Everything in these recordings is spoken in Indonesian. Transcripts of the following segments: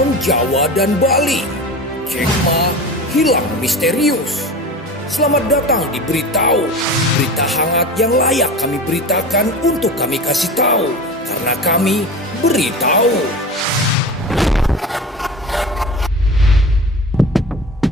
lockdown Jawa dan Bali. Jack Ma hilang misterius. Selamat datang di Beritahu. Berita hangat yang layak kami beritakan untuk kami kasih tahu. Karena kami beritahu.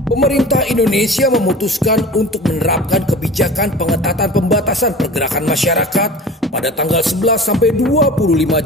Pemerintah Indonesia memutuskan untuk menerapkan kebijakan pengetatan pembatasan pergerakan masyarakat pada tanggal 11 sampai 25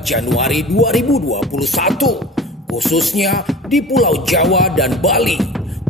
Januari 2021, khususnya di Pulau Jawa dan Bali,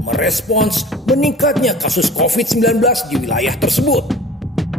merespons meningkatnya kasus COVID-19 di wilayah tersebut.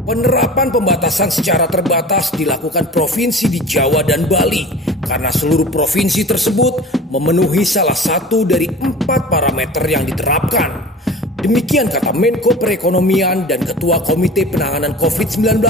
Penerapan pembatasan secara terbatas dilakukan provinsi di Jawa dan Bali karena seluruh provinsi tersebut memenuhi salah satu dari 4 parameter yang diterapkan. Demikian kata Menko Perekonomian dan Ketua Komite Penanganan COVID-19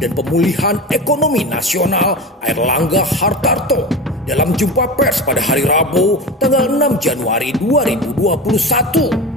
dan Pemulihan Ekonomi Nasional Airlangga Hartarto dalam jumpa pers pada hari Rabu tanggal 6 Januari 2021.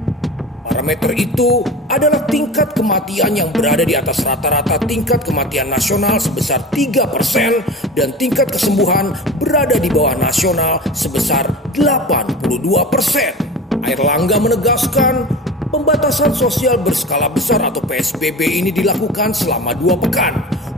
Parameter itu adalah tingkat kematian yang berada di atas rata-rata tingkat kematian nasional sebesar 3% dan tingkat kesembuhan berada di bawah nasional sebesar 82%. Airlangga menegaskan pembatasan sosial berskala besar atau PSBB ini dilakukan selama 2 pekan,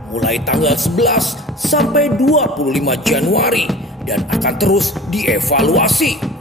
mulai tanggal 11 sampai 25 Januari dan akan terus dievaluasi.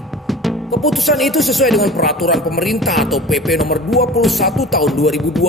Keputusan itu sesuai dengan peraturan pemerintah atau PP nomor 21 tahun 2020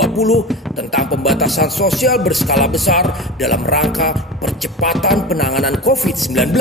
tentang pembatasan sosial berskala besar dalam rangka percepatan penanganan COVID-19.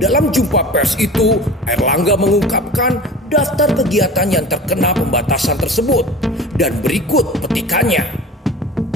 Dalam jumpa pers itu, Airlangga mengungkapkan daftar kegiatan yang terkena pembatasan tersebut dan berikut petikannya.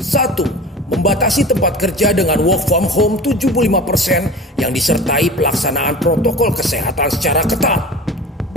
1. Membatasi tempat kerja dengan work from home 75% yang disertai pelaksanaan protokol kesehatan secara ketat.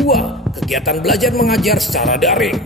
2. Kegiatan belajar mengajar secara daring.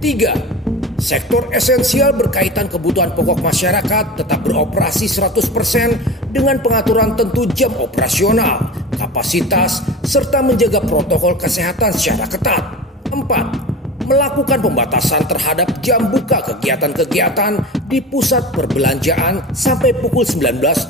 3. Sektor esensial berkaitan kebutuhan pokok masyarakat tetap beroperasi 100% dengan pengaturan tentu jam operasional, kapasitas, serta menjaga protokol kesehatan secara ketat. 4. Melakukan pembatasan terhadap jam buka kegiatan-kegiatan di pusat perbelanjaan sampai pukul 19.00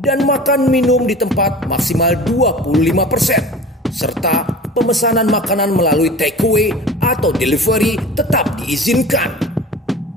dan makan minum di tempat maksimal 25%. Serta pemesanan makanan melalui takeaway atau delivery tetap diizinkan.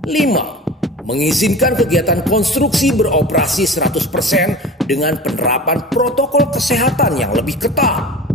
5. Mengizinkan kegiatan konstruksi beroperasi 100% dengan penerapan protokol kesehatan yang lebih ketat.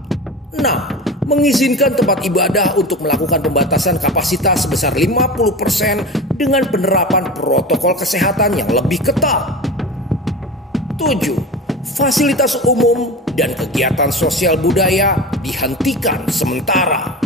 6. Mengizinkan tempat ibadah untuk melakukan pembatasan kapasitas sebesar 50% dengan penerapan protokol kesehatan yang lebih ketat. 7. Fasilitas umum dan kegiatan sosial budaya dihentikan sementara.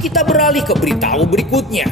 Kita beralih ke beritahu berikutnya.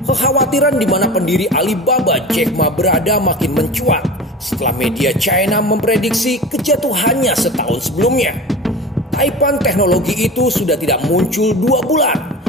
Kekhawatiran di mana pendiri Alibaba Jack Ma berada makin mencuat setelah media China memprediksi kejatuhannya setahun sebelumnya. Taipan teknologi itu sudah tidak muncul 2 bulan.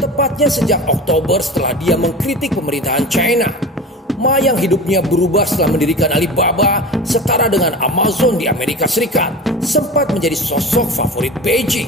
Tepatnya sejak Oktober setelah dia mengkritik pemerintahan China. Ma yang hidupnya berubah setelah mendirikan Alibaba setara dengan Amazon di Amerika Serikat sempat menjadi sosok favorit Beijing.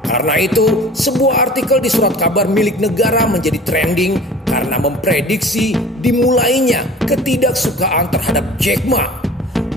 Karena itu, sebuah artikel di surat kabar milik negara menjadi trending karena memprediksi dimulainya ketidaksukaan terhadap Jack Ma.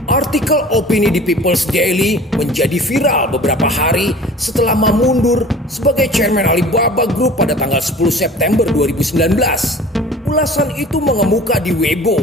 Artikel opini di People's Daily menjadi viral beberapa hari setelah Ma mundur sebagai chairman Alibaba Group pada tanggal 10 September 2019. Ulasan itu mengemuka di Weibo.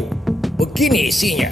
Begini isinya.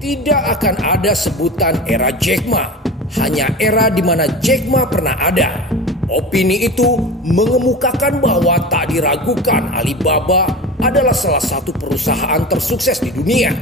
Tidak akan ada sebutan era Jack Ma, hanya era di mana Jack Ma pernah ada. Opini itu mengemukakan bahwa tak diragukan Alibaba adalah salah satu perusahaan tersukses di dunia,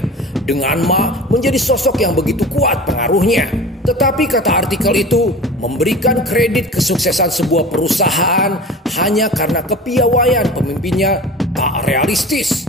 dengan Ma menjadi sosok yang begitu kuat pengaruhnya. Tetapi kata artikel itu, memberikan kredit kesuksesan sebuah perusahaan hanya karena kepiawaian pemimpinnya tak realistis.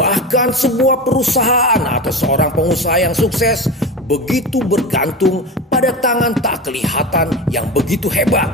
Bahkan sebuah perusahaan atau seorang pengusaha yang sukses begitu bergantung pada tangan tak kelihatan yang begitu hebat.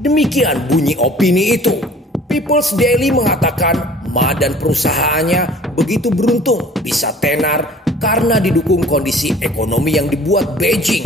Demikian bunyi opini itu. People's Daily mengatakan Ma dan perusahaannya begitu beruntung bisa tenar karena didukung kondisi ekonomi yang dibuat Beijing.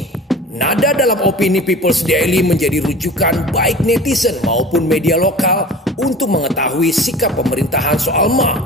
Nada dalam opini People's Daily menjadi rujukan baik netizen maupun media lokal untuk mengetahui sikap pemerintahan soal Ma.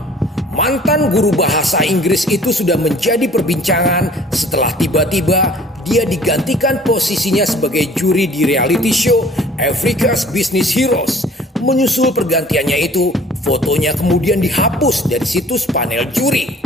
Mantan guru bahasa Inggris itu sudah menjadi perbincangan setelah tiba-tiba dia digantikan posisinya sebagai juri di reality show Africa's Business Heroes. Menyusul pergantiannya itu, fotonya kemudian dihapus dari situs panel juri.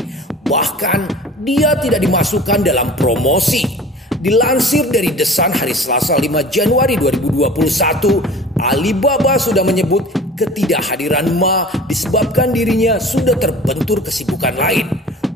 Bahkan dia tidak dimasukkan dalam promosi. Dilansir dari The Sun hari Selasa 5 Januari 2021, Alibaba sudah menyebut ketidakhadiran Ma disebabkan dirinya sudah terbentur kesibukan lain.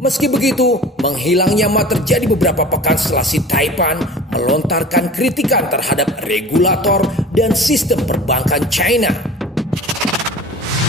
Meski begitu, menghilangnya Ma terjadi beberapa pekan setelah si Taipan melontarkan kritikan terhadap regulator dan sistem perbankan China.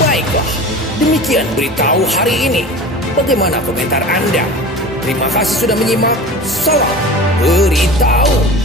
Baiklah, demikian beritahu hari ini. Bagaimana komentar Anda? Terima kasih sudah menyimak. Salam beritahu.